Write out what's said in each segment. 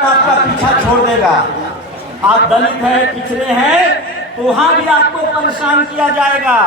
आपका पीछा छोड़ देगा। आप दलित हैं, पिछड़े हैं, तो वहां भी आपको परेशान किया जाएगा।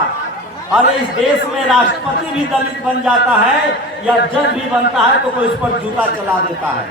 और इस देश में राष्ट्रपति भी दलित बन जाता है या जज भी बनता है तो कोई उस पर जूता चला देता है।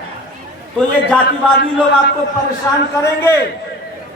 तो ये जातिवादी लोग आपको परेशान करेंगे,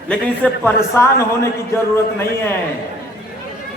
लेकिन इससे परेशान होने की जरूरत नहीं है।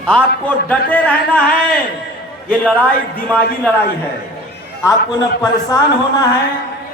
आपको डटे रहना है। ये लड़ाई दिमागी लड़ाई है। आपको न परेशान होना है,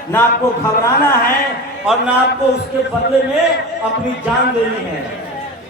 न आपको घबराना है, और न आपको उसके बदले में अपनी जान देनी है।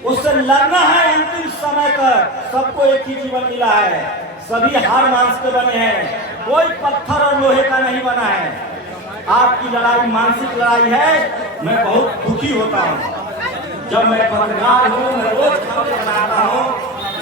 उससे लड़ना है अंतिम समय तक। सबको एक ही जीवन मिला है, सभी हार मांस के बने हैं, कोई पत्थर और लोहे का नहीं बना है। आपकी लड़ाई मानसिक लड़ाई है। मैं बहुत दुखी होता हूँ जब मैं पत्रकार हूँ, मैं रोज खबरें बनाता हूँ,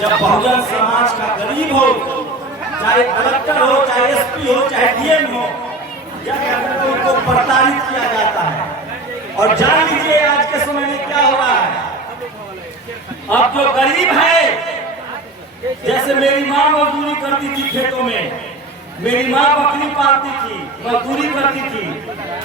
जब बहुजन समाज का गरीब हो, चाहे कलेक्टर हो, चाहे एसपी हो, चाहे डीएम हो, जब उनको प्रताड़ित किया जाता है। और जान लीजिए आज के समय में क्या हो रहा है। अब जो गरीब है, जैसे मेरी माँ मजदूरी करती थी खेतों में, मेरी माँ बकरी पालती थी, मजदूरी करती थी,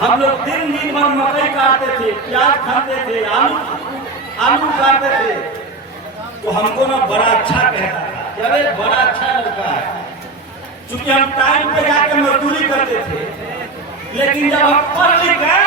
हम लोग दिन भर मकई काटते थे, प्याज खाते थे, आलू काटते थे, तो हमको ना बड़ा अच्छा कहता था, अरे बड़ा अच्छा लड़का है, क्योंकि हम टाइम पे जाकर मजदूरी करते थे। लेकिन जब हम पढ़ लिख गए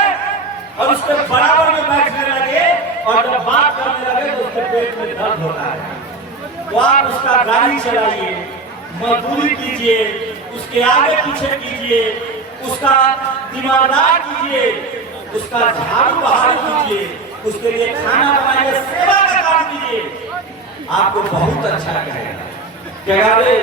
और उसके बराबर में बैठने लगे और जब बात करने लगे तो उसके पेट में दर्द होता है। तो आप उसका गाड़ी चलाइए, मजदूरी कीजिए, उसके आगे पीछे कीजिए, उसका तीमारदार कीजिए, उसका झाड़ू बहारू कीजिए, उसके लिए खाना बनाइए, सेवा का काम कीजिए। आपको बहुत अच्छा कहेगा, रे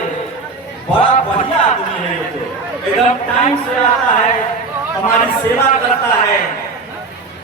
बड़ा बढ़िया आदमी है, ये तो एकदम टाइम से आता है, हमारी सेवा करता है।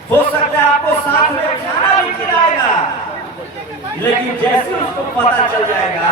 हो सकता है आपको साथ में खाना भी खिलाएगा, लेकिन जैसे उसको पता चल जाएगा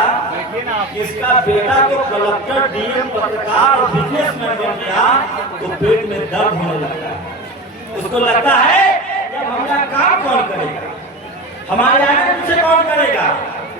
कि इसका बेटा तो कलेक्टर, डीएम, पत्रकार और बिजनेसमैन बन गया, तो पेट में दर्द होने लगता है। उसको लगता है कि अब हमारा काम कौन करेगा, हमारे आगे पीछे कौन करेगा,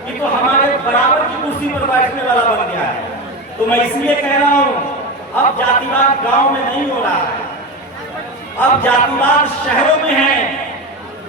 कि तो हमारे बराबर की कुर्सी पर बैठने वाला बन गया है। तो मैं इसलिए कह रहा हूँ, अब जातिवाद गांव में नहीं हो रहा है, अब जातिवाद शहरों में है,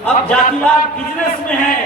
अब जातिवाद बिजनेस में है,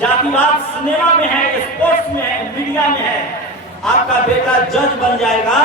जातिवाद सिनेमा में है, स्पोर्ट्स में है, मीडिया में है। आपका बेटा जज बन जाएगा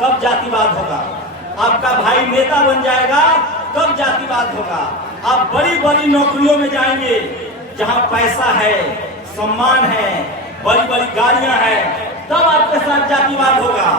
कब जातिवाद होगा, आपका भाई नेता बन जाएगा कब जातिवाद होगा। आप बड़ी बड़ी नौकरियों में जाएंगे जहां पैसा है, सम्मान है, बड़ी बड़ी गाड़ियां हैं, तब आपके साथ जातिवाद होगा।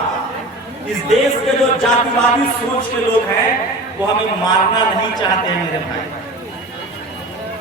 इस देश के जो जातिवादी सोच के लोग हैं वो हमें मारना नहीं चाहते हैं मेरे भाई।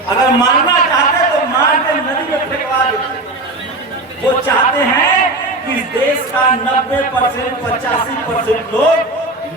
अगर मारना चाहते तो मार के नदी में फेंकवा देते। वो चाहते हैं कि इस देश का 90% 85% लोग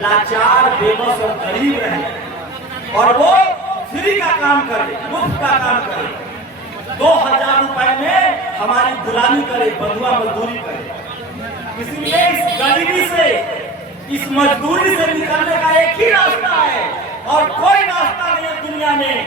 लाचार, बेबस और गरीब रहे और वो फ्री का काम करे, मुफ्त का काम करे, 2000 रुपए में हमारी गुलामी करे, बंधुआ मजदूरी करे। इसलिए इस गरीबी से, इस मजदूरी से निकलने का एक ही रास्ता है और कोई रास्ता नहीं है दुनिया में।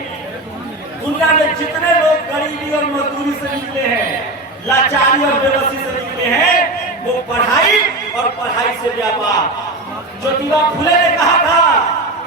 दुनिया में जितने लोग गरीबी और मजदूरी से निकले हैं, लाचारी और बेबसी से निकले हैं, वो पढ़ाई और पढ़ाई से व्यापार। ज्योतिबा फुले ने कहा था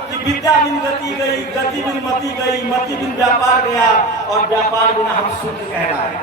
कि विद्या बिन गति गई, गति बिन मति गई, मति बिन व्यापार गया और व्यापार बिना हम शून्य कह रहा है।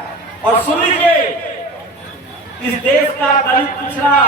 और सुन लीजिए, इस देश का दलित पिछड़ा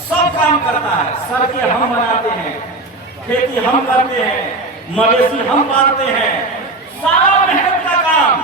सब काम करता है। सड़कें हम बनाते हैं, खेती हम करते हैं, मवेशी हम पालते हैं, सारा मेहनत का काम।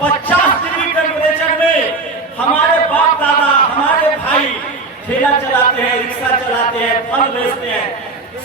50 डिग्री टेम्परेचर में हमारे बाप दादा, हमारे भाई ठेला चलाते हैं, रिक्शा चलाते हैं, फल बेचते हैं,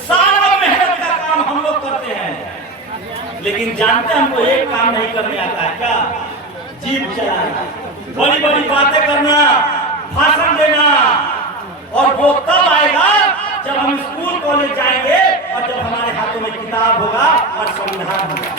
सारा मेहनत का काम हम लोग करते हैं। लेकिन जानते हैं हमको एक काम नहीं करने आता है, क्या? जीभ चलाना, बड़ी बड़ी बातें करना, भाषण देना। और वो तब आएगा जब हम स्कूल कॉलेज जाएंगे और जब हमारे हाथों में किताब होगा और संविधान होगा।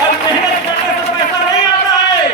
और मेहनत करने से पैसा नहीं आता है।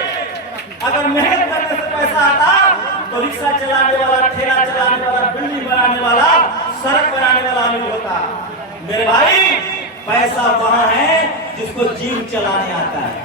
अगर मेहनत करने से पैसा आता तो रिक्शा चलाने वाला, ठेला चलाने वाला, बिल्डिंग बनाने वाला, सड़क बनाने वाला नहीं होता। मेरे भाई, पैसा वहां है जिसको जीव चलाने आता है।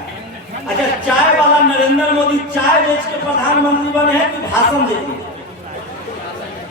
अच्छा, चाय वाला नरेंद्र मोदी चाय बेच के प्रधानमंत्री बने हैं कि भाषण देते?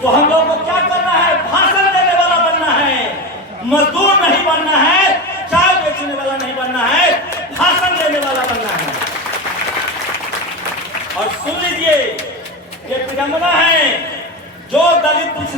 तो हम लोग को क्या करना है? भाषण देने वाला बनना है, मजदूर नहीं बनना है,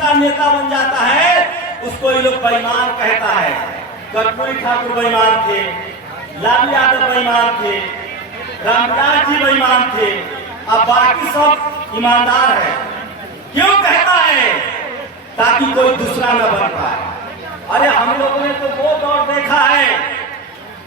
दूसरा नेता बन जाता है उसको ये लोग बेईमान कहता है। कर्पूरी ठाकुर बेईमान थे, लालू यादव बेईमान थे, रामविलास जी बेईमान थे, अब बाकी सब ईमानदार है। क्यों कहता है? ताकि कोई दूसरा न बन पाए। अरे हम लोगों ने तो वो दौर देखा है,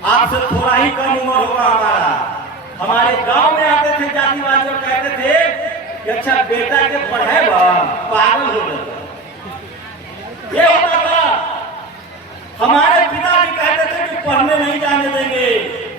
आपसे थोड़ा ही कम उम्र होगा हमारा। हमारे गांव में आते थे जातिवादी और कहते थे कि अच्छा बेटा के पढ़े पागल हो गए, ये होता था। हमारे पिता भी कहते थे कि पढ़ने नहीं जाने देंगे,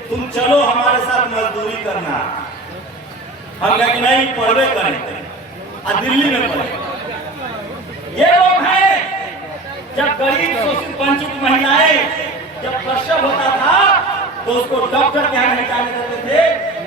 तुम चलो हमारे साथ मजदूरी करना। हम कहते नहीं, पढ़वे करेंगे और दिल्ली में पढ़े। ये लोग हैं, जब गरीब शोषित वंचित महिलाएं जब प्रसव होता था तो उसको डॉक्टर के यहाँ नहीं जाने देते थे,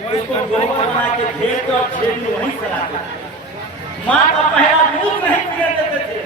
उसको गोबर बना के घेर के और छेड़ी वहीं चलाते थे। माँ का पहला दूध नहीं पीने देते थे।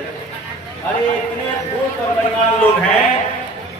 अरे इतने धूर्त और बेईमान लोग हैं,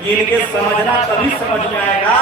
इनके समझना तभी समझ में आएगा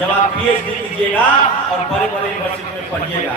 जब आप पीएचडी कीजिएगा और बड़े बड़े यूनिवर्सिटी में पढ़िएगा।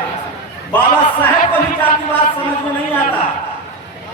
बाबा साहेब को भी जातिवाद समझ में नहीं आता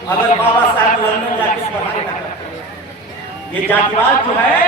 अगर बाबा साहेब लंदन जाके पढ़ाई ना करते। ये जातिवाद जो है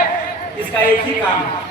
इसका एक ही काम है,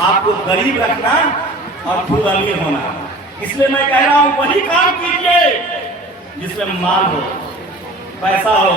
आपको गरीब रखना और खुद अमीर होना। इसलिए मैं कह रहा हूं वही काम कीजिए जिसमें माल हो, पैसा हो।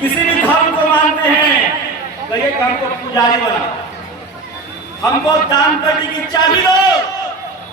किसी भी धर्म को मानते हैं, कहिए कि हमको पुजारी बना, हमको दान पेटी की चाबी दो,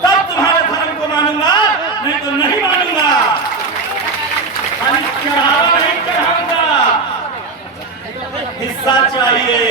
तब तुम्हारे धर्म को मानूंगा, नहीं तो नहीं मानूंगा। चढ़ावा नहीं चढ़ाऊंगा, हिस्सा चाहिए।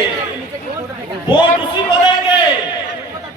वोट उसी को देंगे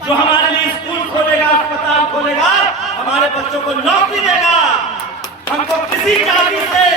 जो हमारे लिए स्कूल खोलेगा, अस्पताल खोलेगा, हमारे बच्चों को नौकरी देगा। हमको किसी जाति से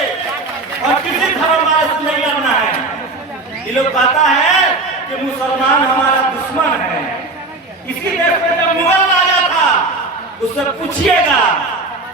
और किसी धर्म से नहीं लड़ना है। ये लोग कहता है कि मुसलमान हमारा दुश्मन है। इसी देश में जब मुगल राजा था उससे पूछिएगा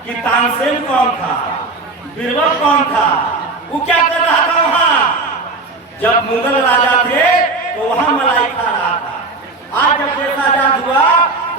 कि तानसेन कौन था, बीरबल कौन था, वो क्या कर रहा था वहां। जब मुगल राजा थे तो वहां मलाई खा रहा था। आज जब देश आजाद हुआ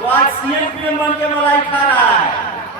तो आज सीएम पीएम बन के मलाई खा रहा है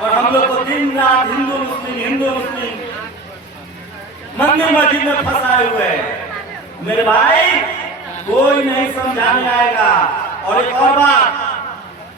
और हम लोग को दिन रात हिंदू मुस्लिम मंदिर मस्जिद में फंसाए हुए हैं। मेरे भाई कोई नहीं समझाने आएगा। और एक और बात,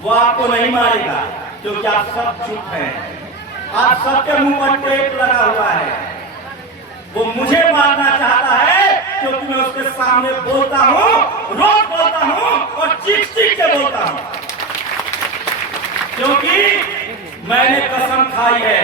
वो आपको नहीं मारेगा क्योंकि आप सब चुप हैं। आप सबके मुंह पर टेप लगा हुआ है। वो मुझे मारना चाहता है क्योंकि मैं उसके सामने बोलता हूँ, रोज बोलता हूँ और चीख के बोलता हूँ। क्योंकि मैंने कसम खाई है,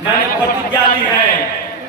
मैंने प्रतिज्ञा ली है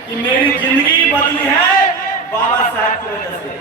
कि मेरी जिंदगी बदली है बाबा साहब की वजह से।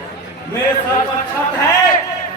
मेरे सर पर छत है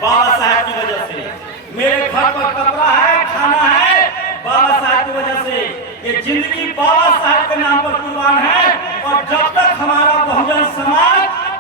बाबा साहब की वजह से, मेरे घर पर कपड़ा है, खाना है बाबा साहब की वजह से। ये जिंदगी बाबा साहब के नाम पर कुर्बान है। और जब तक हमारा बहुजन समाज,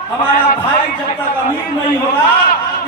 हमारा भाई जब तक अमीर नहीं होगा,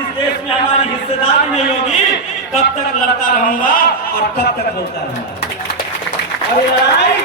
इस देश में हमारी हिस्सेदारी नहीं होगी, तब तक लड़ता रहूंगा और तब तक बोलता रहूंगा। और ये लड़ाई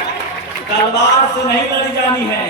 तलवार से नहीं लड़ी जानी है,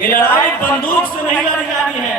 ये लड़ाई बंदूक से नहीं लड़ी जानी है,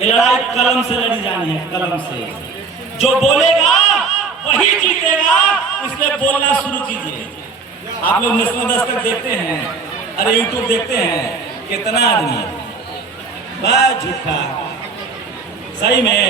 ये लड़ाई कलम से लड़ी जानी है, कलम से। जो बोलेगा वही जीतेगा, इसलिए बोलना शुरू कीजिए। आप लोग नेशनल दस्तक देखते हैं, अरे यूट्यूब देखते हैं, कितना आदमी है बस झूठा। सही में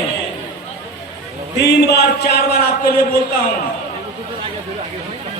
3 बार 4 बार आपके लिए बोलता हूं।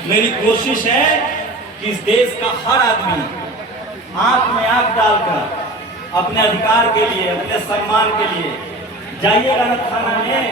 मेरी कोशिश है कि इस देश का हर आदमी आंख में आंख डालकर अपने अधिकार के लिए, अपने सम्मान के लिए जाइएगा ना थाना में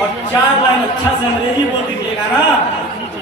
और 4 लाइन अच्छा से अंग्रेजी बोल दीजिएगा ना,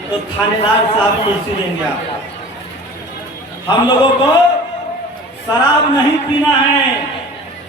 तो थानेदार साहब कुर्सी देंगे आपको। हम लोगों को शराब नहीं पीना है,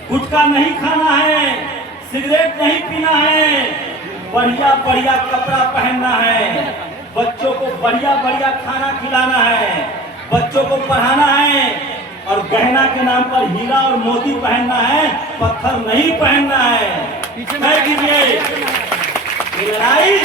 गुटखा नहीं खाना है, सिगरेट नहीं पीना है, बढ़िया बढ़िया कपड़ा पहनना है, बच्चों को बढ़िया बढ़िया खाना खिलाना है, बच्चों को पढ़ाना है और गहना के नाम पर हीरा और मोती पहनना है, पत्थर नहीं पहनना है। ये लड़ाई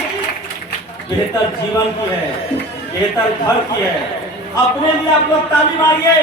बेहतर जीवन की है, बेहतर घर की है। अपने लिए आप लोग ताली मारिए।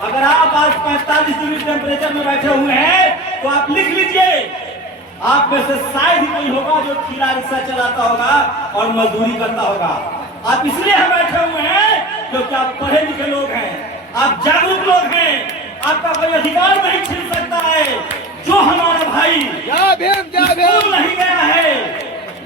अगर आप आज 45 डिग्री टेम्परेचर में बैठे हुए हैं तो आप लिख लीजिए, आप में से शायद ही कोई होगा जो ठेला रिक्शा चलाता होगा और मजदूरी करता होगा। आप इसलिए हम बैठे हुए हैं क्योंकि आप पढ़े लिखे लोग हैं, आप जागरूक लोग हैं,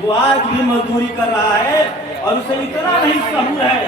वो आज भी मजदूरी कर रहा है और उसे इतना नहीं सहूर है,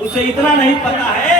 उसे इतना नहीं पता है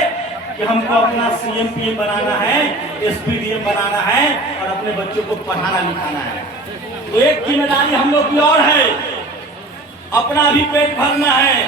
कि हमको अपना सीएम पीएम बनाना है, एसपीडीएम बनाना है और अपने बच्चों को पढ़ाना लिखाना है। तो एक जिम्मेदारी हम लोग की और है, अपना भी पेट भरना है,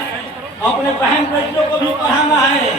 अपने बहन बेटियों को भी पढ़ाना है,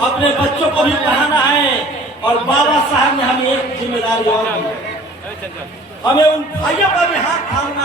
अपने बच्चों को भी पढ़ाना है। और बाबा साहब ने हमें एक जिम्मेदारी और दी, हमें उन भाइयों का भी हाथ थामना है।